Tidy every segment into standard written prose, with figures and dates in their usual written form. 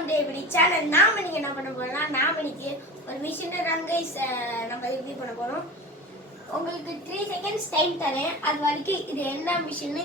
Welcome to every channel. நாம இன்னைக்கு என்ன பண்ண போறோம்னா, நாம இன்னைக்கு ஒரு மிஷினை கைஸ் நம்ம ரிவ்யூ பண்ண போறோம். உங்களுக்கு 3 செகண்ட்ஸ் டைம் தரேன். அது வரைக்கும் இது என்ன மிஷின்னு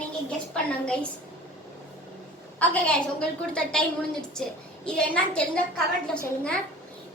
நீங்க கெஸ் பண்ணுங்க கைஸ். ஓகே கைஸ், உங்களுக்கு கொடுத்த டைம் முடிஞ்சிடுச்சு. இது என்னன்னு தெரிஞ்சா கமெண்ட்ல சொல்லுங்க.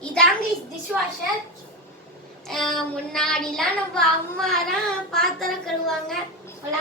இதாங்க டிஷ் வாஷர். முன்னாடிலாம் நம்ம அம்மா தான் பாத்திரம் கழுவாங்க.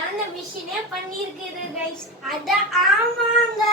அந்த மிஷினே பண்ணிருக்குது கைஸ். அட ஆமாங்க.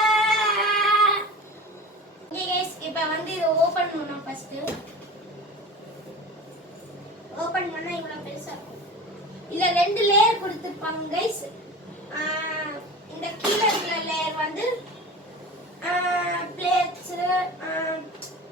ஓகே கைஸ், இப்போ வந்து இத ஓபன் பண்ணனும். ஃபர்ஸ்ட் ஓபன் பண்ணா இவ்வளவு பெருசா இருக்கும். இதுல 2 லேயர் கொடுத்திருப்பாங்க கைஸ். இந்த கீழ இருக்கிற லேயர் வந்து பிளேட்ஸ்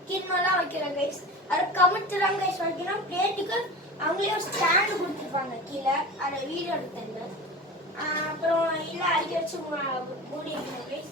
கிண்ணம்லாம் வைக்கிறோம் கைஸ். அது கமுத்துறாங்க கைஸ். வைக்கணும் பிளேட்டுக்கு அவங்களே ஒரு ஸ்டாண்ட் கொடுத்துருப்பாங்க கீழே. அதை வீடியோ எடுத்தேங்க. அப்புறம் இல்லை அடிக்க வச்சு மூடி வைக்கணும் கைஸ்.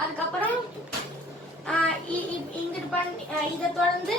அதுக்கப்புறம் இங்கிட்டு பண்ணி இதை தொடர்ந்து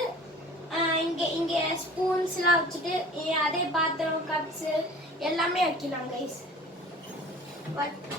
இங்கே ஸ்பூன்ஸ்லாம் வச்சுட்டு அதே பாத்திரம் கப்ஸு எல்லாமே வைக்கலாம் கைஸ்.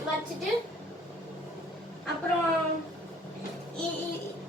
வச்சுட்டு அப்புறம்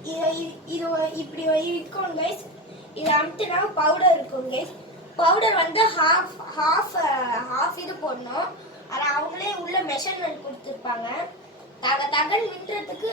இது இப்படி இருக்கும் கைஸ். இது அமுத்தினா பவுடர் இருக்கும் கைஸ். பவுடர் வந்து ஹாஃப் இது போடணும். அதை அவங்களே உள்ள மெஷர்மெண்ட் கொடுத்துருப்பாங்க. தகன்னு நின்றதுக்கு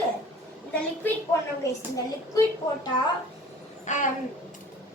இந்த லிக்விட் போடணும் கைஸ். இந்த லிக்விட் போட்டால்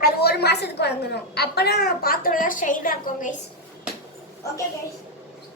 அது 1 மாதத்துக்கு வாங்கணும். அப்போதான் பாத்திரம்லாம் ஷைனாக இருக்கும் கைஸ். ஓகே கைஸ்,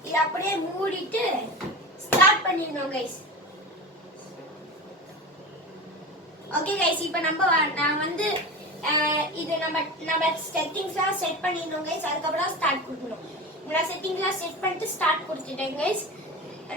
இது அப்படியே மூடிட்டு ஸ்டார்ட் பண்ணிடணும் கைஸ். ஓகே கைஸ், இப்போ நான் வந்து இது நம்ம செட்டிங்ஸ்லாம் செட் பண்ணிடணும் கைஸ். அதுக்கப்புறம் ஸ்டார்ட் கொடுக்கணும். நான் செட்டிங்ஸ்லாம் செட் பண்ணிட்டு ஸ்டார்ட் கொடுத்துட்டேன் கைஸ்.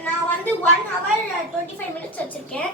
நான் வந்து 1 hour 25 minutes வச்சுருக்கேன்.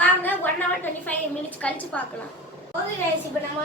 வாங்க 1 hour 25 minutes கழிச்சு பார்க்கலாம். ஓகே கைஸ், இப்போ நம்ம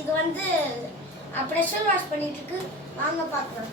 இது வந்து ப்ரெஷர் வாஷ் பண்ணிட்டு இருக்கு. வாங்க பார்க்கலாம்.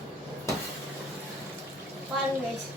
பாருங்க கைஸ்,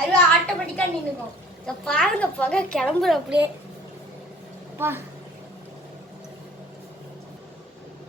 அது ஆட்டோமேட்டிக்காக நின்றுக்கும். இதை பாருங்க, பகை கிளம்புற அப்படியே.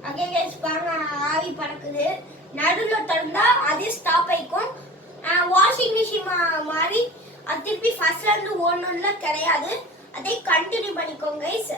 ஓகே கைஸ், பாருங்க ஆவி பறக்குது. நடுவில் திறந்தா அதே ஸ்டாப் ஆயிக்கும். வாஷிங் மிஷின் மாதிரி அது திருப்பி ஃபர்ஸ்ட்ல இருந்து ஓடணும்லாம் கிடையாது. அதே கண்டினியூ பண்ணிக்கோங்க கைஸ்.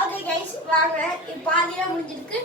ஓகே கைஸ், வாங்க இப்போ பாதியாக முடிஞ்சிருக்கு.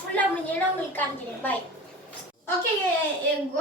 ஃபுல்லாக முடிஞ்சதுன்னா உங்களுக்கு காமிக்கிறேன். பாய்.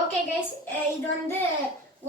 ஓகே கைஸ், இது வந்து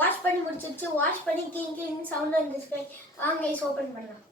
வாஷ் பண்ணி முடிச்சிருச்சு. வாஷ் பண்ணி கிங் சவுண்ட் வந்துச்சு. வாங்க கைஸ், ஓப்பன் பண்ணலாம்.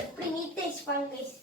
எப்படி நீட்டா பாருங்க கைஸ்.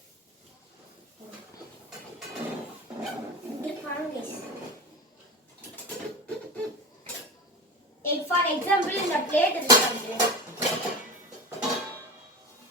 ஃபார் எக்ஸாம்பிள் இந்த பிளேட் இருக்கு.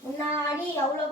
முன்னாடி அவ்வளோ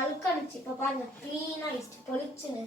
அழுக்கா இருந்துச்சு. இப்போ பாருங்க கிளீனா ஆயிடுச்சு, பொழிச்சுன்னு.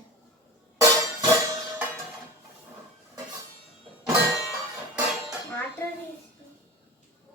மாற்றது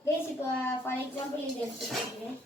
கைஸ். இப்போ ஃபார் எக்ஸாம்பிள் இது எடுத்துக்கிறேன்.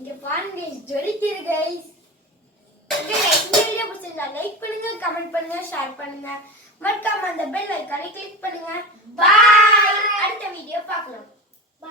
இங்க பாருங்க கைஸ், ஜொலிக்குது கைஸ். ஓகே கைஸ், இந்த வீடியோ பிடிச்சிருந்தா லைக் பண்ணுங்க, கமெண்ட் பண்ணுங்க, ஷேர் பண்ணுங்க. மறக்காம அந்த பெல் ஐகானை கிளிக் பண்ணுங்க. பை. அடுத்த வீடியோ பார்க்கலாம். பை.